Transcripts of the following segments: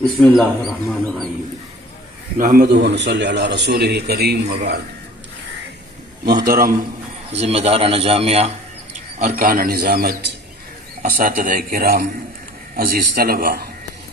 بسم اللہ الرحمن الرحیم نحمدہ و نصلی علی رسولہ الکریم وبعد. محترم ذمہ داران جامعہ، ارکان نظامت، اساتذہ کرام، عزیز طلبہ،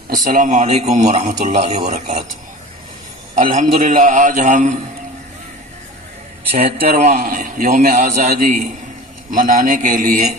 السلام علیکم ورحمۃ اللہ وبرکاتہ. الحمدللہ آج ہم 76واں یوم آزادی منانے کے لیے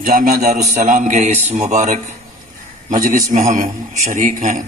جامعہ دارالسلام کے اس مبارک مجلس میں ہم شریک ہیں.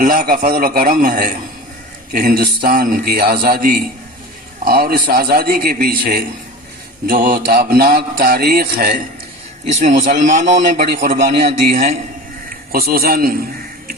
اللہ کا فضل و کرم ہے کہ ہندوستان کی آزادی اور اس آزادی کے پیچھے جو تابناک تاریخ ہے، اس میں مسلمانوں نے بڑی قربانیاں دی ہیں. خصوصاً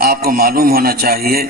آپ کو معلوم ہونا چاہیے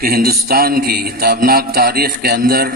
کہ ہندوستان کی تابناک تاریخ کے اندر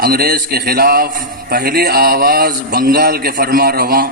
انگریز کے خلاف پہلی آواز بنگال کے فرما رواں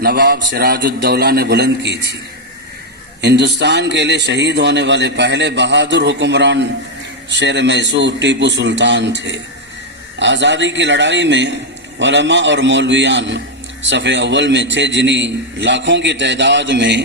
نواب سراج الدولہ نے بلند کی تھی. ہندوستان کے لیے شہید ہونے والے پہلے بہادر حکمران شیر میسور ٹیپو سلطان تھے. آزادی کی لڑائی میں علماء اور مولویان صف اول میں تھے، جنہیں لاکھوں کی تعداد میں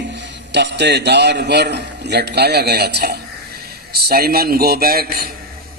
تختے دار پر لٹکایا گیا تھا. سائمن گو بیک،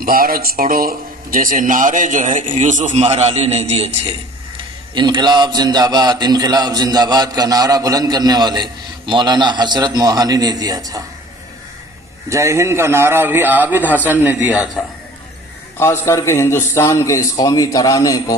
بھارت چھوڑو جیسے نعرے جو ہے یوسف مہرالی نے دیے تھے. انقلاب زندہ باد، انقلاب زندہ باد کا نعرہ بلند کرنے والے مولانا حسرت موہانی نے دیا تھا. جے ہند کا نعرہ بھی عابد حسن نے دیا تھا. خاص کر کے ہندوستان کے اس قومی ترانے کو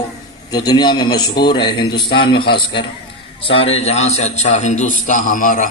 جو دنیا میں مشہور ہے، ہندوستان میں خاص کر سارے جہاں سے اچھا ہندوستان ہمارا،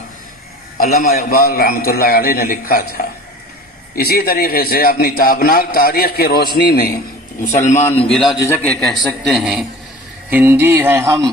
علامہ اقبال رحمۃ اللہ علیہ نے لکھا تھا. اسی طریقے سے اپنی تابناک تاریخ کی روشنی میں مسلمان بلا جھجک یہ کہہ سکتے ہیں، ہندی ہے ہم،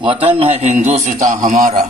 وطن ہے ہندوستان ہمارا.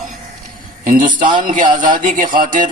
ہندوستان کی آزادی کی خاطر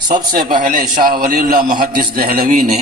سب سے پہلے شاہ ولی اللہ محدث دہلوی نے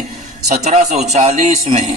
1740 میں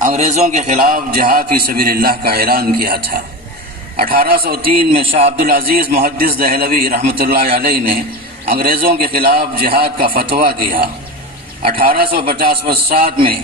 انگریزوں کے خلاف جہاد فی سبیل اللہ کا اعلان کیا تھا. 1803 میں شاہ عبدالعزیز محدث دہلوی رحمۃ اللہ علیہ نے انگریزوں کے خلاف جہاد کا فتویٰ دیا. 1850 میں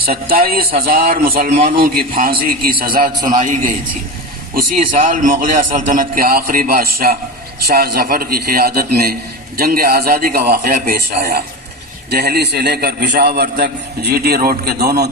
27,000 مسلمانوں کی پھانسی کی سزا سنائی گئی تھی. اسی سال مغلیہ سلطنت کے آخری بادشاہ شاہ ظفر کی قیادت میں جنگ آزادی کا واقعہ پیش آیا. دہلی سے لے کر پشاور تک جی ٹی روڈ کے دونوں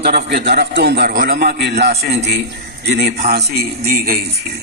طرف کے درختوں پر علماء کی لاشیں تھیں جنہیں پھانسی دی گئی تھی.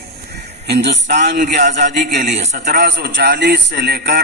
ہندوستان کی آزادی کے لیے 1740 سے لے کر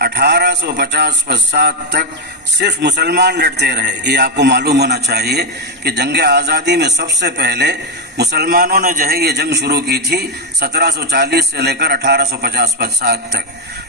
1850 تک صرف مسلمان لڑتے رہے. یہ آپ کو معلوم ہونا چاہیے کہ جنگ آزادی میں سب سے پہلے مسلمانوں نے جو ہے یہ جنگ شروع کی تھی 1740 سے لے کر 1850 تک.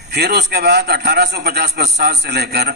پھر اس کے بعد 1850 سے لے کر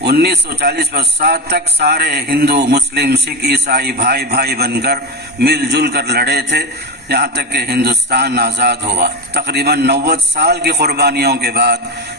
1940 تک سارے ہندو، مسلم، سکھ، عیسائی بھائی بھائی بن کر مل جل کر لڑے تھے، یہاں تک کہ ہندوستان آزاد ہوا. تقریباً 90 سال کی قربانیوں کے بعد،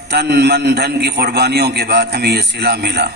تن من دھن کی قربانیوں کے بعد ہمیں یہ صلہ ملا.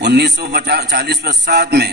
1940 میں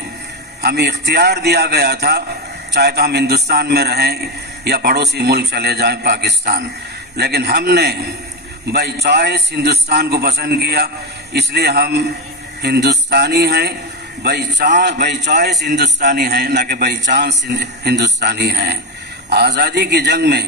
ہمیں اختیار دیا گیا تھا، چاہے تو ہم ہندوستان میں رہیں یا پڑوسی ملک چلے جائیں پاکستان، لیکن ہم نے بائی چوائس ہندوستان کو پسند کیا. اس لیے ہم ہندوستانی ہیں، بائی چوائس ہندوستانی ہیں، نہ کہ بائی چانس ہندوستانی ہیں. آزادی کی جنگ میں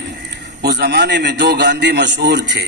اس زمانے میں 2 گاندھی مشہور تھے.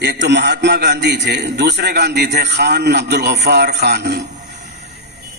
ایک تو مہاتما گاندھی تھے، دوسرے گاندھی تھے خان عبد الغفار خان.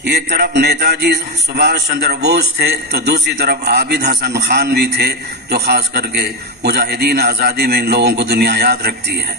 ایک طرف نیتا جی سبھاش چندر بوس تھے تو دوسری طرف عابد حسن خان بھی تھے، جو خاص کر کے مجاہدین آزادی میں ان لوگوں کو دنیا یاد رکھتی ہے.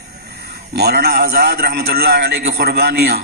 مولانا آزاد رحمۃ اللہ علیہ کی قربانیاں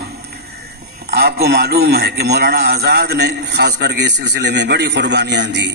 آپ کو معلوم ہے کہ مولانا آزاد نے خاص کر کے اس سلسلے میں بڑی قربانیاں دی.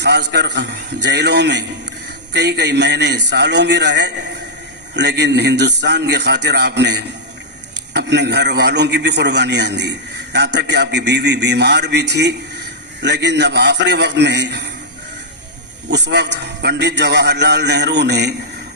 خاص کر جیلوں میں کئی مہینے، سالوں بھی رہے، لیکن ہندوستان کی خاطر آپ نے اپنے گھر والوں کی بھی قربانیاں دی. یہاں تک کہ آپ کی بیوی بیمار بھی تھی، لیکن جب آخری وقت میں اس وقت پنڈت جواہر لال نہرو نے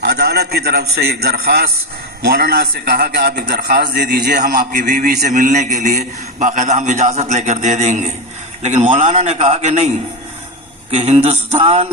عدالت کی طرف سے ایک درخواست مولانا سے کہا کہ آپ ایک درخواست دے دیجئے، ہم آپ کی بیوی سے ملنے کے لیے باقاعدہ ہم اجازت لے کر دے دیں گے. لیکن مولانا نے کہا کہ نہیں، کہ ہندوستان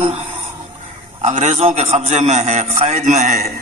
انگریزوں کے قبضے میں ہے، قید میں ہے،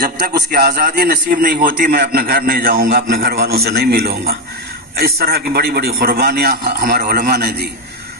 جب تک اس کی آزادی نصیب نہیں ہوتی میں اپنے گھر نہیں جاؤں گا، اپنے گھر والوں سے نہیں ملوں گا. اس طرح کی بڑی بڑی قربانیاں ہمارے علماء نے دی.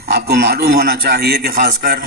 آپ کو معلوم ہونا چاہیے کہ خاص کر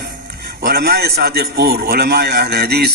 علماء صادق پور، علماء اہل حدیث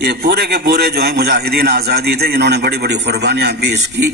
یہ پورے کے پورے جو ہیں مجاہدین آزادی تھے، انہوں نے بڑی بڑی قربانیاں پیش کی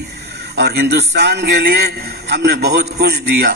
اور ہندوستان کے لیے ہم نے بہت کچھ دیا۔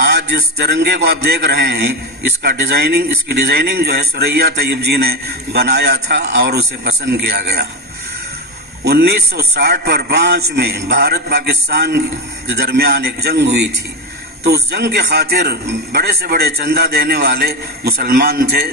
آج جس ترنگے کو آپ دیکھ رہے ہیں، اس کی ڈیزائننگ جو ہے ثریا طیب جی نے بنایا تھا اور اسے پسند کیا گیا۔ 1960 پر 5 میں بھارت پاکستان کے درمیان ایک جنگ ہوئی تھی، تو اس جنگ کی خاطر بڑے سے بڑے چندہ دینے والے مسلمان تھے۔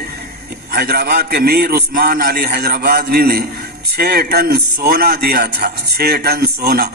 حیدرآباد کے میر عثمان علی حیدرآبادی نے 6 ٹن سونا دیا تھا، 6 ٹن سونا۔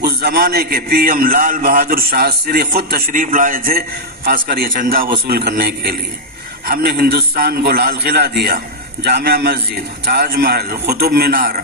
اس زمانے کے پی ایم لال بہادر شاستری خود تشریف لائے تھے، خاص کر یہ چندہ وصول کرنے کے لیے۔ ہم نے ہندوستان کو لال قلعہ دیا، جامع مسجد، تاج محل، قطب مینار۔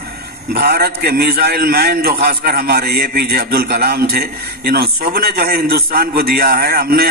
بھارت کے میزائل مین جو خاص کر ہمارے اے پی جے عبدالکلام تھے، انہوں سب نے جو ہے ہندوستان کو دیا ہے۔ ہم نے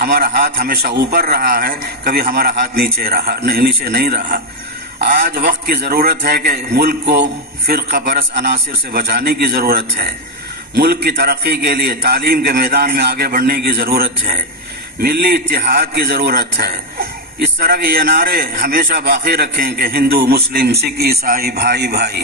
ہمارا ہاتھ ہمیشہ اوپر رہا ہے، کبھی ہمارا ہاتھ نیچے نہیں رہا۔ آج وقت کی ضرورت ہے کہ ملک کو فرقہ پرست عناصر سے بچانے کی ضرورت ہے۔ ملک کی ترقی کے لیے تعلیم کے میدان میں آگے بڑھنے کی ضرورت ہے، ملی اتحاد کی ضرورت ہے۔ اس طرح کے یہ نعرے ہمیشہ باقی رکھیں کہ ہندو، مسلم، سکھ، عیسائی، بھائی بھائی،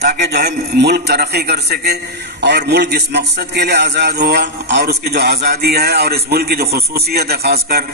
تاکہ جو ہے ملک ترقی کر سکے۔ اور ملک جس مقصد کے لیے آزاد ہوا اور اس کی جو آزادی ہے اور اس ملک کی جو خصوصیت ہے، خاص کر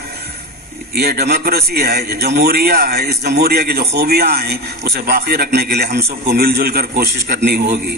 یہ ڈیموکریسی ہے، یہ جمہوریہ ہے، اس جمہوریہ کی جو خوبیاں ہیں اسے باقی رکھنے کے لیے ہم سب کو مل جل کر کوشش کرنی ہوگی۔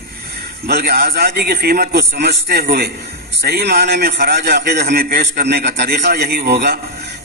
بلکہ آزادی کی قیمت کو سمجھتے ہوئے صحیح معنی میں خراج عقیدت ہمیں پیش کرنے کا طریقہ یہی ہوگا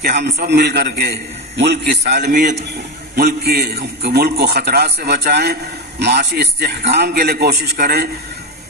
کہ ہم سب مل کر کے ملک کی سالمیت، ملک کو خطرات سے بچائیں، معاشی استحکام کے لیے کوشش کریں،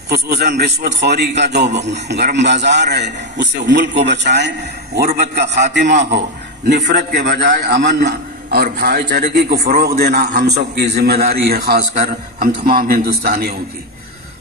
خصوصاً رشوت خوری کا جو گرم بازار ہے اس سے ملک کو بچائیں، غربت کا خاتمہ ہو، نفرت کے بجائے امن اور بھائی چارگی کو فروغ دینا ہم سب کی ذمہ داری ہے، خاص کر ہم تمام ہندوستانیوں کی۔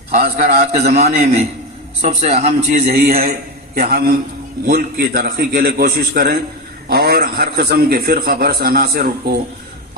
خاص کر آج کے زمانے میں سب سے اہم چیز یہی ہے کہ ہم ملک کی ترقی کے لیے کوشش کریں اور ہر قسم کے فرقہ پرست عناصر کو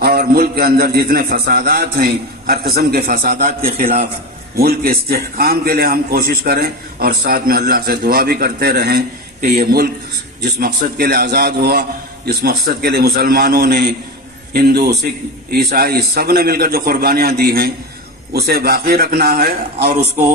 اور ملک کے اندر جتنے فسادات ہیں، ہر قسم کے فسادات کے خلاف ملک کے استحکام کے لیے ہم کوشش کریں اور ساتھ میں اللہ سے دعا بھی کرتے رہیں کہ یہ ملک جس مقصد کے لیے آزاد ہوا، جس مقصد کے لیے مسلمانوں نے، ہندو، سکھ، عیسائی سب نے مل کر جو قربانیاں دی ہیں اسے باقی رکھنا ہے اور اس کو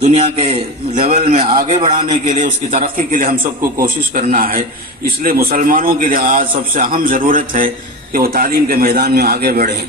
دنیا کے لیول میں آگے بڑھانے کے لیے، اس کی ترقی کے لیے ہم سب کو کوشش کرنا ہے۔ اس لیے مسلمانوں کے لیے آج سب سے اہم ضرورت ہے کہ وہ تعلیم کے میدان میں آگے بڑھیں۔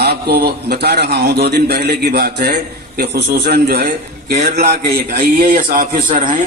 آپ کو بتا رہا ہوں، 2 دن پہلے کی بات ہے کہ خصوصاً جو ہے کیرلا کے ایک IAS آفیسر ہیں،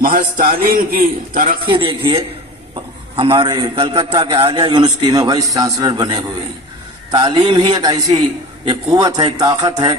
محض تعلیم کی ترقی دیکھیے، ہمارے کلکتہ کے عالیہ یونیورسٹی میں وائس چانسلر بنے ہوئے ہیں۔ تعلیم ہی ایک ایسی ایک قوت ہے، ایک طاقت ہے،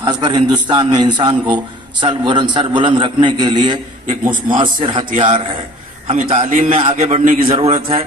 خاص کر ہندوستان میں انسان کو سر بلند رکھنے کے لیے ایک مؤثر ہتھیار ہے۔ ہمیں تعلیم میں آگے بڑھنے کی ضرورت ہے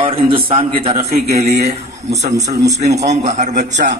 اور ہندوستان کی ترقی کے لیے مسلم قوم کا ہر بچہ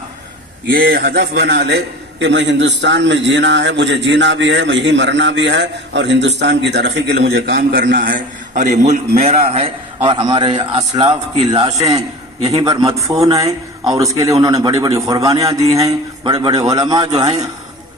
یہ ہدف بنا لے کہ میں ہندوستان میں جینا ہے، مجھے جینا بھی ہے، میں یہی مرنا بھی ہے اور ہندوستان کی ترقی کے لیے مجھے کام کرنا ہے اور یہ ملک میرا ہے اور ہمارے اسلاف کی لاشیں یہیں پر مدفون ہیں اور اس کے لیے انہوں نے بڑی بڑی قربانیاں دی ہیں۔ بڑے بڑے علماء جو ہیں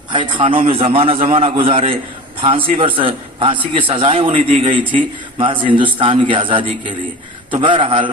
قید خانوں میں زمانہ گزارے، پھانسی کی سزائیں انہیں دی گئی تھی محض ہندوستان کی آزادی کے لیے۔ تو بہرحال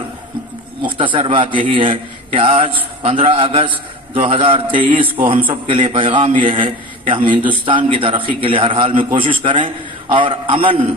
مختصر بات یہی ہے کہ آج 15 اگست 2023 کو ہم سب کے لیے پیغام یہ ہے کہ ہم ہندوستان کی ترقی کے لیے ہر حال میں کوشش کریں اور امن،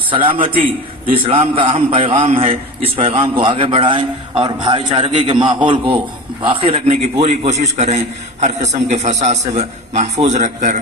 سلامتی جو اسلام کا اہم پیغام ہے، اس پیغام کو آگے بڑھائیں اور بھائی چارگی کے ماحول کو باقی رکھنے کی پوری کوشش کریں، ہر قسم کے فساد سے محفوظ رکھ کر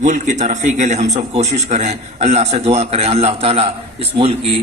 ملک کی ترقی کے لیے ہم سب کوشش کریں۔ اللہ سے دعا کریں اللہ تعالیٰ اس ملک کی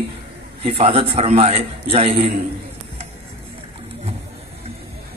حفاظت فرمائے۔ جے ہند۔